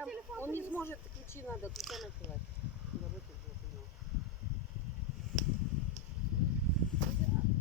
там, он не сможет, ключи надо, ключа накрывать.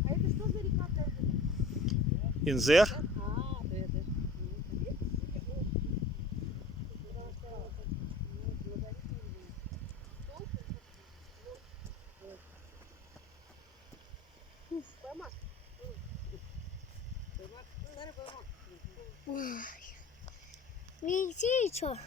А это что за река? Інзер. А, то это. Поймать. Ні, ці що?